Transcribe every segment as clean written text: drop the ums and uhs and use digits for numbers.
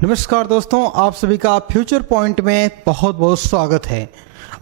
नमस्कार दोस्तों, आप सभी का फ्यूचर पॉइंट में बहुत बहुत स्वागत है।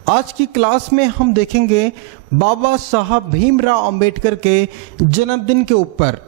आज की क्लास में हम देखेंगे बाबा साहब भीमराव अंबेडकर के जन्मदिन के ऊपर।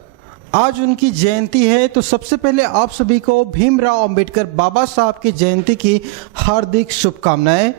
आज उनकी जयंती है, तो सबसे पहले आप सभी को भीमराव अंबेडकर बाबा साहब की जयंती की हार्दिक शुभकामनाएं।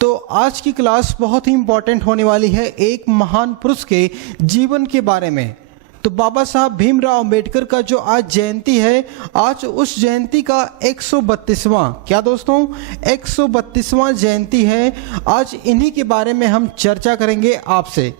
तो आज की क्लास बहुत ही इम्पोर्टेंट होने वाली है एक महान पुरुष के जीवन के बारे में। तो बाबा साहब भीमराव अंबेडकर का जो आज जयंती है, आज उस जयंती का 132वां, क्या दोस्तों, 132वां जयंती है। आज इन्हीं के बारे में हम चर्चा करेंगे आपसे।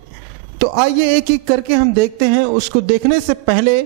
तो आइए एक एक करके हम देखते हैं। उसको देखने से पहले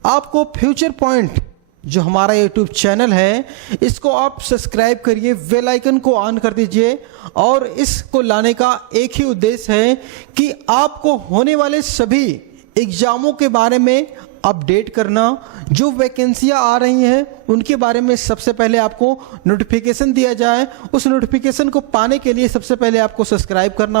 आपको फ्यूचर पॉइंट जो हमारा यूट्यूब चैनल है, इसको आप सब्सक्राइब करिए, बेल आइकन को ऑन कर दीजिए। और इसको लाने का एक ही उद्देश्य है कि आपको होने वाले सभी एग्जामों के बारे में अपडेट करना। जो वैकेंसियां आ रही हैं उनके बारे में सबसे पहले आपको नोटिफिकेशन दिया जाए। उस नोटिफिकेशन को पाने के लिए सबसे पहले आपको सब्सक्राइब करना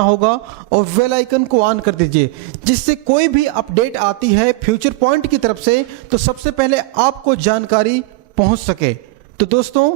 होगा और बेल आइकन को ऑन कर दीजिए, जिससे कोई भी अपडेट आती है फ्यूचर पॉइंट की तरफ से तो सबसे पहले आपको जानकारी पहुंच सके। तो दोस्तों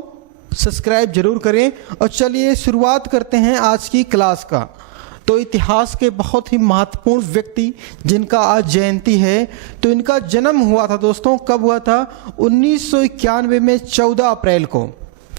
सब्सक्राइब जरूर करें। और चलिए शुरुआत करते हैं आज की क्लास का। तो इतिहास के बहुत ही महत्वपूर्ण व्यक्ति जिनका आज जयंती है, तो इनका जन्म हुआ था दोस्तों, कब हुआ था? 1991 में 14 अप्रैल को।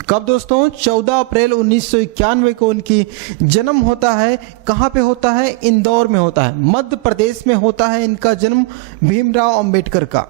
कब दोस्तों? 14 अप्रैल 1991 को इनकी जन्म होता है। कहाँ पे होता है? इंदौर में होता है, मध्य प्रदेश में होता है इनका जन्म, भीमराव अंबेडकर का।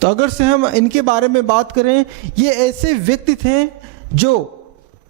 तो अगर से हम इनके बारे में बात करें, ये ऐसे व्यक्ति थे जो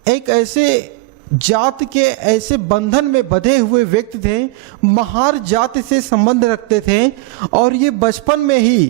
एक ऐसे जात के ऐसे बंधन में बंधे हुए व्यक्ति थे, महार जाति से संबंध रखते थे और ये बचपन में ही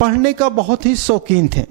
पढ़ने का बहुत ही शौकीन थे।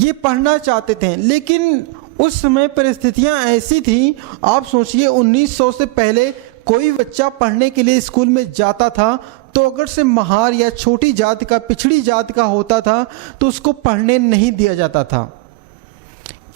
ये पढ़ना चाहते थे, लेकिन उस समय परिस्थितियां ऐसी थी, आप सोचिए 1900 से पहले कोई बच्चा पढ़ने के लिए स्कूल में जाता था तो अगर से महार या छोटी जाति का, पिछड़ी जाति का होता था तो उसको पढ़ने नहीं दिया जाता था।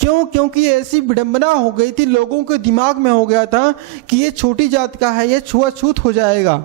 क्यों? क्योंकि ऐसी विडंबना हो गई थी, लोगों के दिमाग में हो गया था कि ये छोटी जात का है, ये छुआछूत हो जाएगा।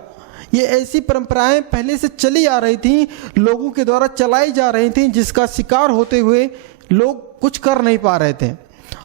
ये ऐसी परंपराएं पहले से चली आ रही थी, लोगों के द्वारा चलाई जा रही थी, जिसका शिकार होते हुए लोग कुछ कर नहीं पा रहे थे।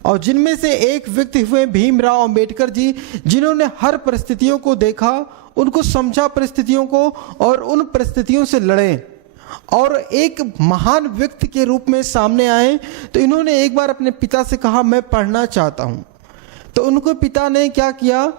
और जिनमें से एक व्यक्ति हुए भीमराव अंबेडकर जी, जिन्होंने हर परिस्थितियों को देखा, उनको समझा परिस्थितियों को और उन परिस्थितियों से लड़े और एक महान व्यक्ति के रूप में सामने आए। तो इन्होंने एक बार अपने पिता से कहा, मैं पढ़ना चाहता हूँ। तो उनको पिता ने क्या किया,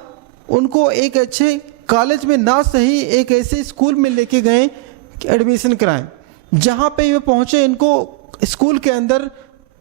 उनको एक अच्छे कॉलेज में ना सही एक ऐसे स्कूल में लेके गए कि एडमिशन कराएं। जहाँ पे वे पहुँचे, इनको स्कूल के अंदर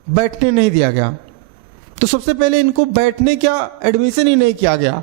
बैठने नहीं दिया गया। तो सबसे पहले इनको बैठने क्या, एडमिशन ही नहीं किया गया।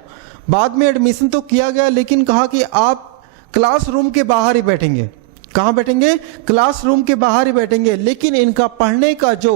बाद में एडमिशन तो किया गया, लेकिन कहा कि आप क्लासरूम के बाहर ही बैठेंगे। कहाँ बैठेंगे? क्लासरूम के बाहर ही बैठेंगे। लेकिन इनका पढ़ने का जो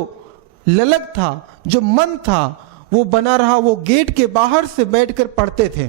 ललक था, जो मन था, वो बना रहा। वो गेट के बाहर से बैठकर पढ़ते थे।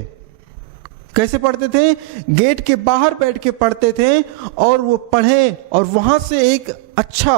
कैसे पढ़ते थे? गेट के बाहर बैठ के पढ़ते थे और वो पढ़े और वहां से एक अच्छा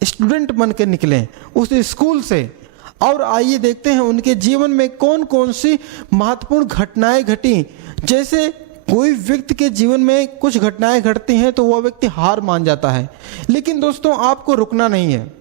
स्टूडेंट बन के निकले उस स्कूल से। और आइए देखते हैं उनके जीवन में कौन कौन सी महत्वपूर्ण घटनाएं घटी। जैसे कोई व्यक्ति के जीवन में कुछ घटनाएं घटती हैं तो वह व्यक्ति हार मान जाता है, लेकिन दोस्तों आपको रुकना नहीं है,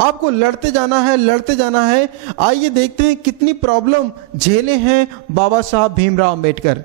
आपको लड़ते जाना है, लड़ते जाना है। आइए देखते हैं कितनी प्रॉब्लम झेले हैं बाबा साहब भीमराव अंबेडकर।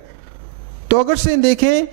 तो अगर से देखें,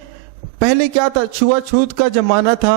पहले क्या था, छुआछूत का जमाना था।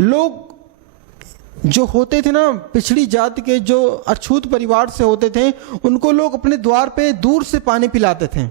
लोग जो होते थे ना, पिछड़ी जाति के जो अछूत परिवार से होते थे, उनको लोग अपने द्वार पे दूर से पानी पिलाते थे।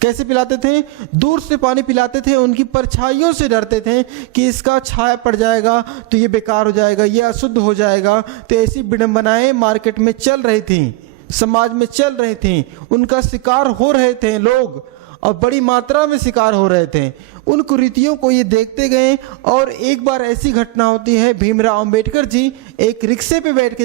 कैसे पिलाते थे? दूर से पानी पिलाते थे। उनकी परछाइयों से डरते थे कि इसका छाया पड़ जाएगा तो ये बेकार हो जाएगा, ये अशुद्ध हो जाएगा। तो ऐसी विडंबनाएं मार्केट में चल रही थी, समाज में चल रही थी। उनका शिकार हो रहे थे लोग और बड़ी मात्रा में शिकार हो रहे थे। उन कुरीतियों को ये देखते गए। और एक बार ऐसी घटना होती है, भीमराव अंबेडकर जी एक रिक्शे पे बैठ के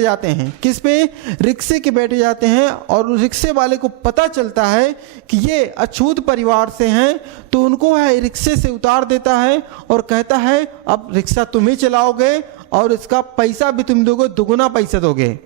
जाते हैं। किस पे? रिक्शे के बैठे जाते हैं और उस रिक्शे वाले को पता चलता है कि ये अछूत परिवार से हैं। तो उनको है रिक्शे से उतार देता है और कहता है, अब रिक्शा तुम ही चलाओगे और इसका पैसा भी तुम दोगे, दुगुना पैसा दोगे।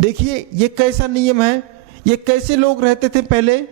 देखिए ये कैसा नियम है, ये कैसे लोग रहते थे पहले।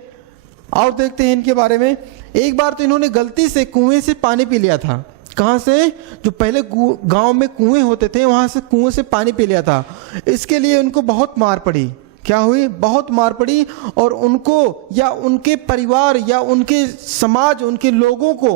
और देखते हैं इनके बारे में। एक बार तो इन्होंने गलती से कुएं से पानी पी लिया था। कहाँ से? जो पहले गांव में कुएं होते थे वहां से कुएं से पानी पी लिया था। इसके लिए उनको बहुत मार पड़ी। क्या हुई? बहुत मार पड़ी। और उनको या उनके परिवार या उनके समाज, उनके लोगों को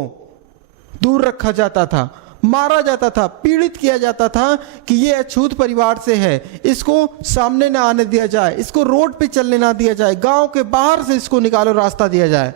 दूर रखा जाता था, मारा जाता था, पीड़ित किया जाता था कि ये अछूत परिवार से है, इसको सामने ना आने दिया जाए, इसको रोड पे चलने ना दिया जाए, गांव के बाहर से इसको निकालो, रास्ता दिया जाए।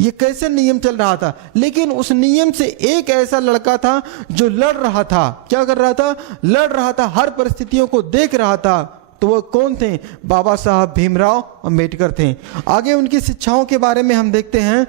ये कैसे नियम चल रहा था। लेकिन उस नियम से एक ऐसा लड़का था जो लड़ रहा था। क्या कर रहा था? लड़ रहा था, हर परिस्थितियों को देख रहा था। तो वह कौन थे? बाबा साहब भीमराव अंबेडकर थे। आगे उनकी शिक्षाओं के बारे में हम देखते हैं।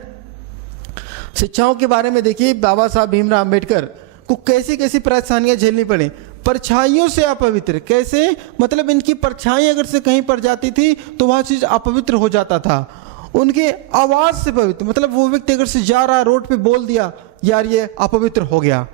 शिक्षाओं के बारे में देखिए, बाबा साहब भीमराव अंबेडकर को कैसी कैसी परेशानियां झेलनी पड़ी। परछाइयों से अपवित्र। कैसे? मतलब इनकी परछाई अगर से कहीं पर जाती थी तो वह चीज अपवित्र हो जाता था। उनके आवाज से पवित्र, मतलब वो व्यक्ति अगर से जा रहा रोड पे बोल दिया यार ये अपवित्र हो गया,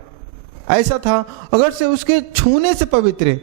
ऐसा था। अगर से उसके छूने से पवित्र,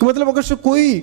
कि मतलब अगर से कोई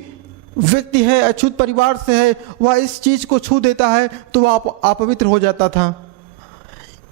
व्यक्ति है अछूत परिवार से है, वह इस चीज को छू देता है तो वह अपवित्र हो जाता था।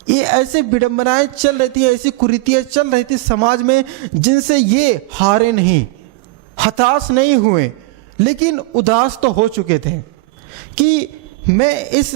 ये ऐसे विडंबनाएं चल रही थी, ऐसी कुरीतियां चल रही थी समाज में, जिनसे ये हारे नहीं, हताश नहीं हुए, लेकिन उदास तो हो चुके थे कि मैं इस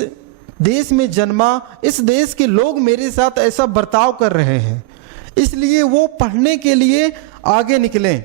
देश में जन्मा, इस देश के लोग मेरे साथ ऐसा बर्ताव कर रहे हैं। इसलिए वो पढ़ने के लिए आगे निकले।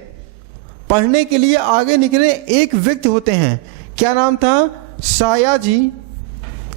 पढ़ने के लिए आगे निकले। एक व्यक्ति होते हैं, क्या नाम था? सायाजी।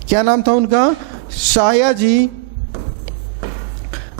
क्या नाम था उनका? सायाजी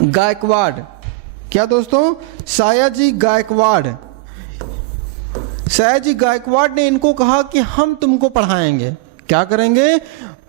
गायकवाड़। क्या दोस्तों? सायाजी गायकवाड़। सायाजी गायकवाड़ ने इनको कहा कि हम तुमको पढ़ाएंगे। क्या करेंगे?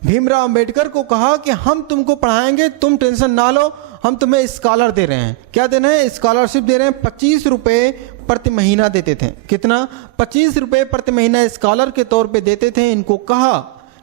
भीमराव अंबेडकर को कहा कि हम तुमको पढ़ाएंगे, तुम टेंशन ना लो, हम तुम्हें स्कॉलर दे रहे हैं। क्या देना है? स्कॉलरशिप दे रहे हैं। 25 रुपये प्रति महीना देते थे। कितना? 25 रुपये प्रति महीना स्कॉलर के तौर पे देते थे। इनको कहा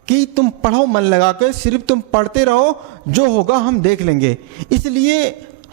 कि तुम पढ़ो मन लगा के, सिर्फ तुम पढ़ते रहो, जो होगा हम देख लेंगे। इसलिए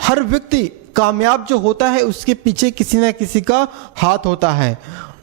हर व्यक्ति कामयाब जो होता है उसके पीछे किसी न किसी का हाथ होता है।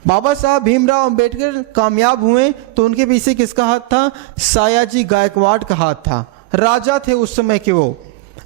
बाबा साहब भीमराव अंबेडकर कामयाब हुए तो उनके पीछे किसका हाथ था? सायाजी गायकवाड़ का हाथ था। राजा थे उस समय के वो।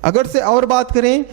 अगर से और बात करें,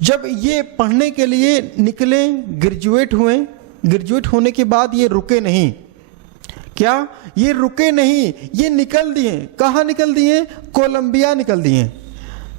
जब ये पढ़ने के लिए निकले, ग्रेजुएट हुए, ग्रेजुएट होने के बाद ये रुके नहीं। क्या? ये रुके नहीं, ये निकल दिए। कहाँ निकल दिए? कोलंबिया निकल दिए।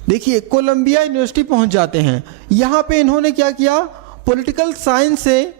देखिए, कोलंबिया यूनिवर्सिटी पहुंच जाते हैं। यहाँ पे इन्होंने क्या किया? पॉलिटिकल साइंस से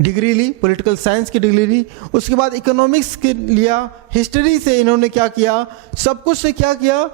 डिग्री ली, पॉलिटिकल साइंस की डिग्री ली। उसके बाद इकोनॉमिक्स के लिया, हिस्ट्री से इन्होंने क्या किया? सब कुछ से क्या किया?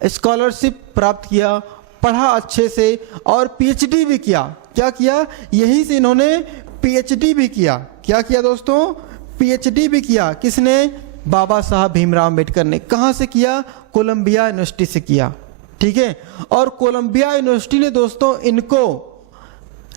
स्कॉलरशिप प्राप्त किया, पढ़ा अच्छे से और पीएचडी भी किया। क्या किया? यहीं से इन्होंने पीएचडी भी किया। क्या किया दोस्तों? पीएचडी भी किया। किसने? बाबा साहब भीमराव अंबेडकर ने। कहाँ से किया? कोलंबिया यूनिवर्सिटी से किया। ठीक है। और कोलंबिया यूनिवर्सिटी ने दोस्तों इनको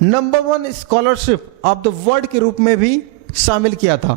number 1 scholarship of the world के रूप में भी शामिल किया था।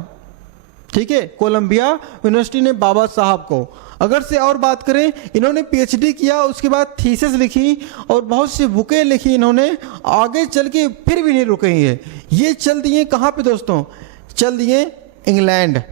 ठीक है। कोलंबिया यूनिवर्सिटी ने बाबा साहब को। अगर से और बात करें, इन्होंने पीएचडी किया, उसके बाद थीसिस लिखी और बहुत सी बुकें लिखी इन्होंने। आगे चल के फिर भी नहीं रुकेंगे। ये चल दिए कहाँ पे दोस्तों? चल दिए England,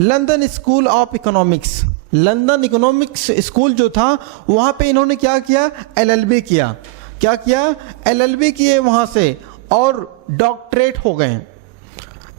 London school of economics. London economics school जो था वहाँ पे इन्होंने क्या किया? एलएलबी किया। क्या किया? एलएलबी किए वहाँ से और डॉक्टरेट हो गए।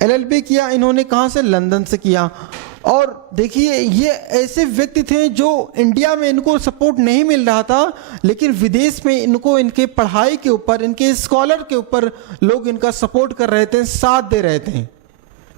एलएलबी किया इन्होंने कहाँ से? लंदन से किया। और देखिए, ये ऐसे व्यक्ति थे जो इंडिया में इनको सपोर्ट नहीं मिल रहा था, लेकिन विदेश में इनको इनके पढ़ाई के ऊपर, इनके स्कॉलर के ऊपर लोग इनका सपोर्ट कर रहे थे, साथ दे रहे थे।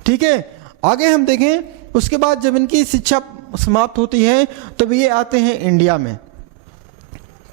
ठीक है। आगे हम देखें, उसके बाद जब इनकी शिक्षा समाप्त होती है तब ये आते हैं इंडिया में।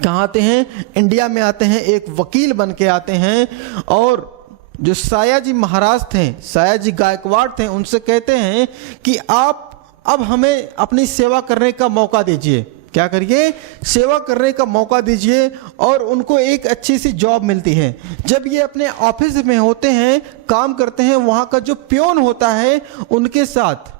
कहाँ आते हैं? इंडिया में आते हैं, एक वकील बन के आते हैं। और जो सायाजी महाराज थे, सायाजी गायकवाड़ थे, उनसे कहते हैं कि आप अब हमें अपनी सेवा करने का मौका दीजिए। क्या करिए? सेवा करने का मौका दीजिए। और उनको एक अच्छी सी जॉब मिलती है। जब ये अपने ऑफिस में होते हैं, काम करते हैं, वहाँ का जो प्योन होता है उनके साथ,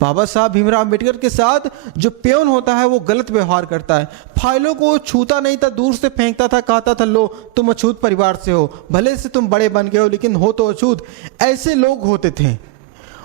बाबा साहब भीमराव अंबेडकर के साथ जो प्योन होता है वो गलत व्यवहार करता है। फाइलों को छूता नहीं था, दूर से फेंकता था, कहता था लो तुम अछूत परिवार से हो, भले से तुम बड़े बन गए हो लेकिन हो तो अछूत। ऐसे लोग होते थे।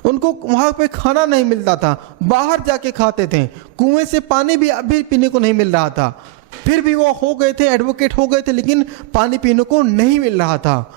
उनको वहाँ पे खाना नहीं मिलता था, बाहर जाके खाते थे। कुएं से पानी भी अभी पीने को नहीं मिल रहा था। फिर भी वो हो गए थे, एडवोकेट हो गए थे, लेकिन पानी पीने को नहीं मिल रहा था।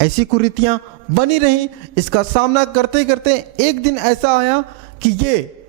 ऐसी कुरीतियां बनी रही। इसका सामना करते करते एक दिन ऐसा आया कि ये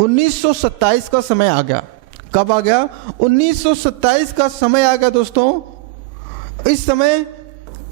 1927 का समय आ गया। कब आ गया? 1927 का समय आ गया दोस्तों। इस समय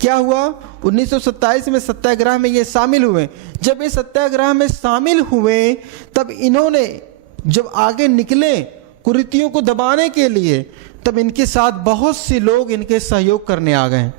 क्या हुआ? 1927 में सत्याग्रह में ये शामिल हुए। जब ये सत्याग्रह में शामिल हुए तब इन्होंने जब आगे निकले कुरीतियों को दबाने के लिए, तब इनके साथ बहुत से लोग इनके सहयोग करने आ गए।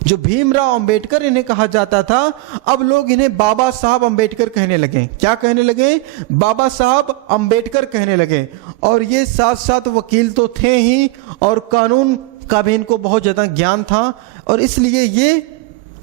जो भीमराव अंबेडकर इन्हें कहा जाता था, अब लोग इन्हें बाबा साहब अंबेडकर कहने लगे। क्या कहने लगे? बाबा साहब अंबेडकर कहने लगे। और ये साथ साथ वकील तो थे ही, और कानून का भी इनको बहुत ज़्यादा ज्ञान था, और इसलिए ये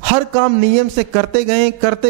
हर काम नियम से करते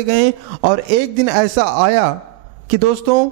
गए। और एक दिन ऐसा आया कि दोस्तों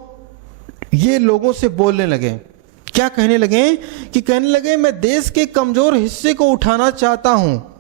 ये लोगों से बोलने लगे। क्या कहने लगे? कि कहने लगे मैं देश के कमज़ोर हिस्से को उठाना चाहता हूँ,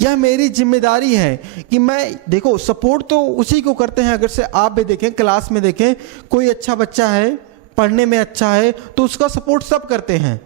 यह मेरी जिम्मेदारी है कि मैं, देखो सपोर्ट तो उसी को करते हैं। अगर से आप भी देखें, क्लास में देखें, कोई अच्छा बच्चा है, पढ़ने में अच्छा है, तो उसका सपोर्ट सब करते हैं।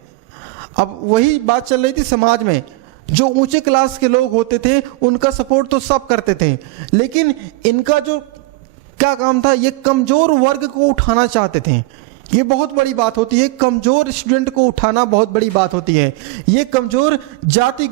अब वही बात चल रही थी समाज में, जो ऊंचे क्लास के लोग होते थे उनका सपोर्ट तो सब करते थे, लेकिन इनका जो क्या काम था, ये कमज़ोर वर्ग को उठाना चाहते थे। ये बहुत बड़ी बात होती है, कमज़ोर स्टूडेंट को उठाना बहुत बड़ी बात होती है। ये कमज़ोर जाति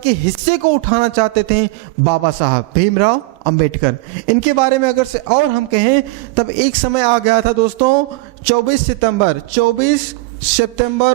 के हिस्से को उठाना चाहते थे बाबा साहब भीमराव अंबेडकर। इनके बारे में अगर से और हम कहें, तब एक समय आ गया था दोस्तों 24 सितंबर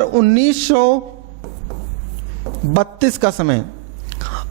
1932 का समय।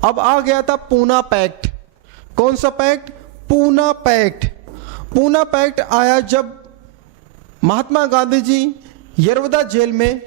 अब आ गया था पूना पैक्ट। कौन सा pact? Poona pact. Poona pact आया जब महात्मा गांधी जी यरवदा जेल में,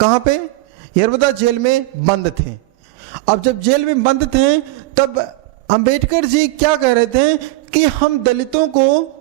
कहाँ पे? यरवदा जेल में बंद थे। अब जब जेल में बंद थे तब अंबेडकर जी क्या कह रहे थे कि हम दलितों को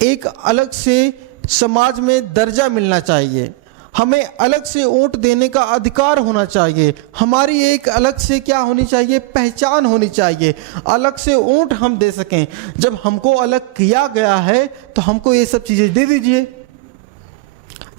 एक अलग से समाज में दर्जा मिलना चाहिए, हमें अलग से वोट देने का अधिकार होना चाहिए, हमारी एक अलग से क्या होनी चाहिए? पहचान होनी चाहिए, अलग से वोट हम दे सकें। जब हमको अलग किया गया है तो हमको ये सब चीज़ें दे दीजिए।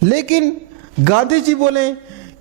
लेकिन गांधी जी बोले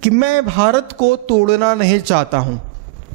कि मैं भारत को तोड़ना नहीं चाहता हूं।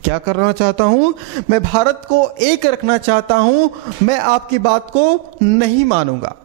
क्या करना चाहता हूं? मैं भारत को एक रखना चाहता हूं, मैं आपकी बात को नहीं मानूंगा।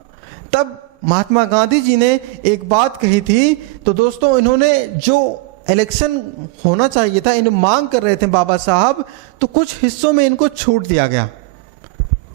तब महात्मा गांधी जी ने एक बात कही थी। तो दोस्तों इन्होंने जो इलेक्शन होना चाहिए था, इन्हें मांग कर रहे थे बाबा साहब, तो कुछ हिस्सों में इनको छूट दिया गया।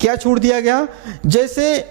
क्या छूट दिया गया? जैसे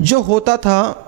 जो होता था,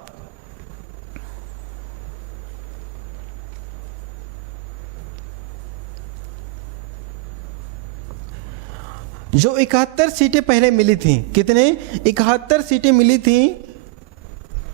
जो 71 सीटें पहले मिली थी, कितने? 71 सीटें मिली थी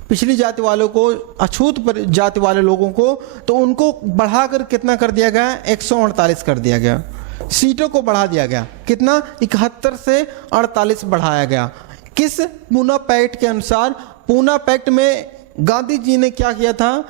पिछली जाति वालों को, अछूत जाति वाले लोगों को, तो उनको बढ़ाकर कितना कर दिया गया? 148 कर दिया गया। सीटों को बढ़ा दिया गया। कितना? 71 से 48 बढ़ाया गया। किस? पूना पैक्ट के अनुसार। पूना पैक्ट में गांधी जी ने क्या किया था?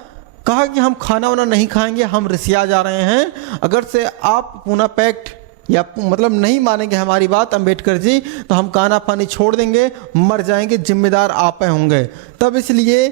कहा कि हम खाना वाना नहीं खाएंगे, हम रिसिया जा रहे हैं। अगर से आप पूना पैक्ट या मतलब नहीं मानेंगे हमारी बात अंबेडकर जी, तो हम खाना पानी छोड़ देंगे, मर जाएंगे, जिम्मेदार आप होंगे। तब इसलिए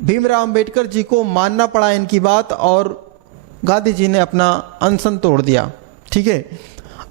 भीमराव अंबेडकर जी को मानना पड़ा इनकी बात, और गांधी जी ने अपना अनशन तोड़ दिया। ठीक है,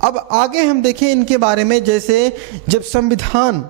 अब आगे हम देखें इनके बारे में। जैसे जब संविधान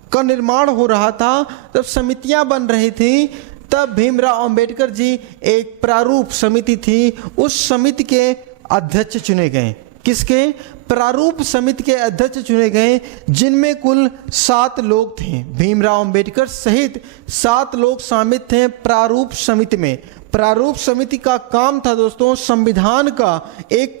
का निर्माण हो रहा था, तब समितियां बन रही थी, तब भीमराव अंबेडकर जी, एक प्रारूप समिति थी, उस समिति के अध्यक्ष चुने गए। किसके? प्रारूप समिति के अध्यक्ष चुने गए, जिनमें कुल 7 लोग थे। भीमराव अंबेडकर सहित 7 लोग शामिल थे प्रारूप समिति में। प्रारूप समिति का काम था दोस्तों संविधान का एक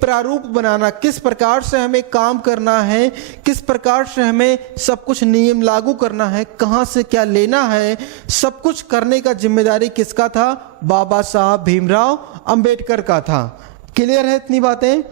प्रारूप बनाना, किस प्रकार से हमें काम करना है, किस प्रकार से हमें सब कुछ नियम लागू करना है, कहाँ से क्या लेना है, सब कुछ करने का जिम्मेदारी किसका था? बाबा साहब भीमराव अंबेडकर का था। क्लियर है इतनी बातें?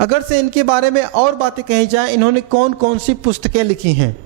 अगर से इनके बारे में और बातें कही जाए, इन्होंने कौन कौन सी पुस्तकें लिखी हैं?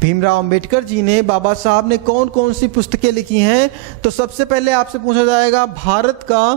भीमराव अंबेडकर जी ने, बाबा साहब ने कौन कौन सी पुस्तकें लिखी हैं? तो सबसे पहले आपसे पूछा जाएगा भारत का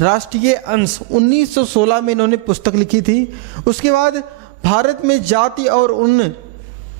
राष्ट्रीय अंश, 1916 में इन्होंने पुस्तक लिखी थी। उसके बाद भारत में जाति और उन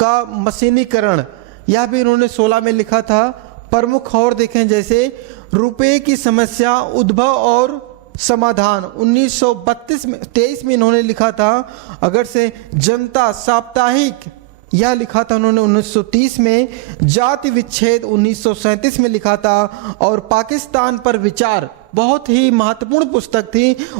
का मशीनीकरण, यह भी इन्होंने 16 में लिखा था। प्रमुख और देखें जैसे रुपये की समस्या, उद्भव और समाधान 1923 में इन्होंने लिखा था। अगर से जनता साप्ताहिक यह लिखा था उन्होंने 1930 में। जाति विच्छेद 1937 में लिखा था। और पाकिस्तान पर विचार बहुत ही महत्वपूर्ण पुस्तक थी,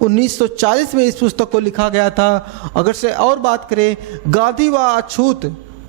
1940 में इस पुस्तक को लिखा गया था। अगर से और बात करें गांधी व अछूत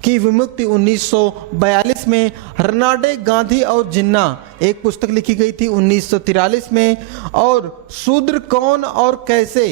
की विमुक्ति 1942 में। रनाडे गांधी और जिन्ना एक पुस्तक लिखी गई थी 1943 में। और शूद्र कौन और कैसे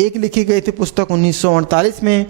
एक लिखी गई थी पुस्तक 1948 में।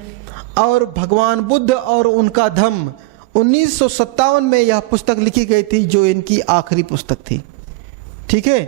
और भगवान बुद्ध और उनका धम्म 1957 में यह पुस्तक लिखी गई थी, जो इनकी आखिरी पुस्तक थी। ठीक है,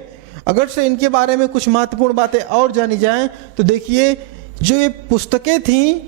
अगर से इनके बारे में कुछ महत्वपूर्ण बातें और जानी जाएं तो देखिए, जो ये पुस्तकें थीं,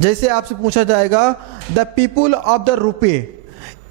जैसे आपसे पूछा जाएगा द पीपुल ऑफ द रुपए,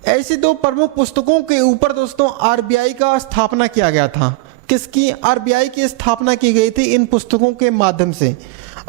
ऐसी दो प्रमुख पुस्तकों के ऊपर दोस्तों आरबीआई का स्थापना किया गया था। किसकी? आरबीआई की स्थापना की गई थी इन पुस्तकों के माध्यम से।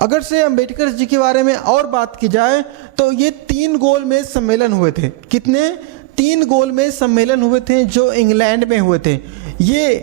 अगर से अंबेडकर जी के बारे में और बात की जाए तो ये 3 गोलमेज सम्मेलन हुए थे। कितने? 3 गोलमेज सम्मेलन हुए थे जो इंग्लैंड में हुए थे। ये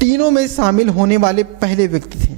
तीनों में शामिल होने वाले पहले व्यक्ति थे।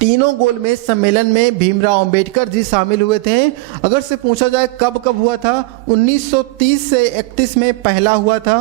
तीनों गोलमेज सम्मेलन में भीमराव अंबेडकर जी शामिल हुए थे। अगर से पूछा जाए कब कब हुआ था, 1930 से 31 में पहला हुआ था।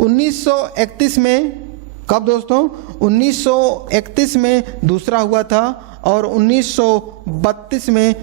1931 में कब दोस्तों? 1931 में दूसरा हुआ था और 1932 में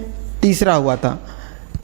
तीसरा हुआ था।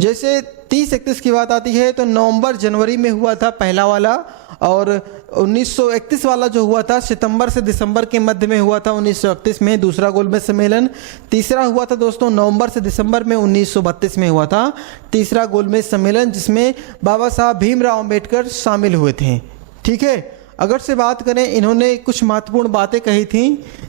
जैसे 30-31 की बात आती है तो नवंबर जनवरी में हुआ था पहला वाला, और 1931 वाला जो हुआ था सितंबर से दिसंबर के मध्य में हुआ था 1931 में दूसरा गोलमेज सम्मेलन। तीसरा हुआ था दोस्तों नवंबर से दिसंबर में 1932 में हुआ था तीसरा गोलमेज सम्मेलन, जिसमें बाबा साहब भीमराव अंबेडकर शामिल हुए थे। ठीक है, अगर से बात करें इन्होंने कुछ महत्वपूर्ण बातें कही थी।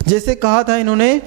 जैसे कहा था इन्होंने,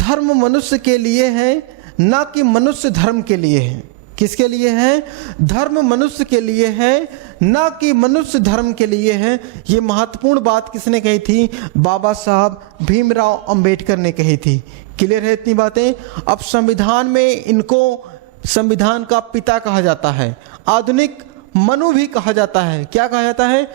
धर्म मनुष्य के लिए है ना कि मनुष्य धर्म के लिए है। किसके लिए है? धर्म मनुष्य के लिए है ना कि मनुष्य धर्म के लिए है। ये महत्वपूर्ण बात किसने कही थी? बाबा साहब भीमराव अंबेडकर ने कही थी। क्लियर है इतनी बातें? अब संविधान में इनको संविधान का पिता कहा जाता है। आधुनिक मनु भी कहा जाता है। क्या कहा जाता है?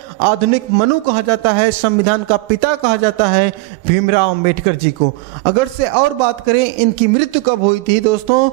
आधुनिक मनु कहा जाता है। संविधान का पिता कहा जाता है भीमराव अंबेडकर जी को। अगर से और बात करें इनकी मृत्यु कब हुई थी दोस्तों?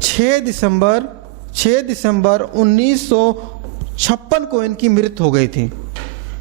6 दिसंबर 1956 को इनकी मृत्यु हो गई थी।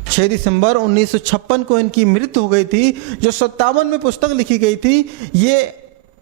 6 दिसंबर 1956 को इनकी मृत्यु हो गई थी। जो 57 में पुस्तक लिखी गई थी ये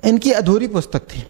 इनकी अधूरी पुस्तक थी।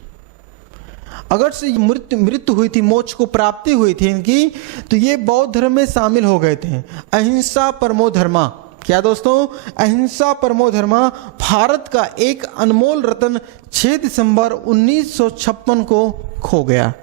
अगर से मृत्यु हुई थी, मोक्ष को प्राप्ति हुई थी इनकी, तो ये बौद्ध धर्म में शामिल हो गए थे। अहिंसा परमो धर्मा। क्या दोस्तों? अहिंसा परमो धर्मा भारत का एक अनमोल रत्न 6 दिसंबर 1956 को खो गया।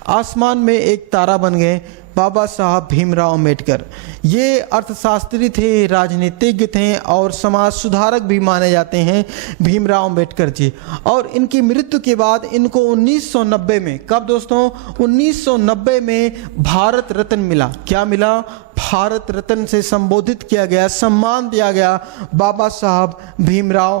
आसमान में एक तारा बन गए बाबा साहब भीमराव अंबेडकर। ये अर्थशास्त्री थे, राजनीतिज्ञ थे और समाज सुधारक भी माने जाते हैं भीमराव अंबेडकर जी। और इनकी मृत्यु के बाद इनको 1990 में, कब दोस्तों? 1990 में भारत रत्न मिला। क्या मिला? भारत रत्न से संबोधित किया गया, सम्मान दिया गया बाबा साहब भीमराव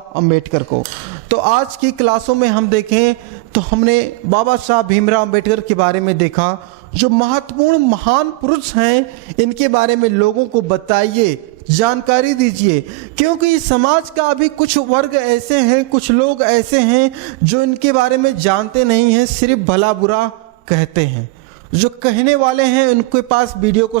अंबेडकर को। तो आज की क्लासों में हम देखें तो हमने बाबा साहब भीमराव अंबेडकर के बारे में देखा। जो महत्वपूर्ण महान पुरुष हैं इनके बारे में लोगों को बताइए, जानकारी दीजिए, क्योंकि समाज का अभी कुछ वर्ग ऐसे हैं, कुछ लोग ऐसे हैं जो इनके बारे में जानते नहीं हैं, सिर्फ भला बुरा कहते हैं। जो कहने वाले हैं उनके पास वीडियो को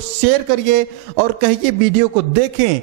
शेयर करिए और कहिए वीडियो को देखें,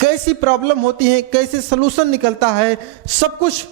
कैसी प्रॉब्लम होती है, कैसे सलूशन निकलता है, सब कुछ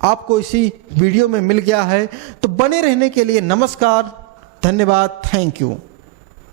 आपको इसी वीडियो में मिल गया है। तो बने रहने के लिए नमस्कार, धन्यवाद, थैंक यू।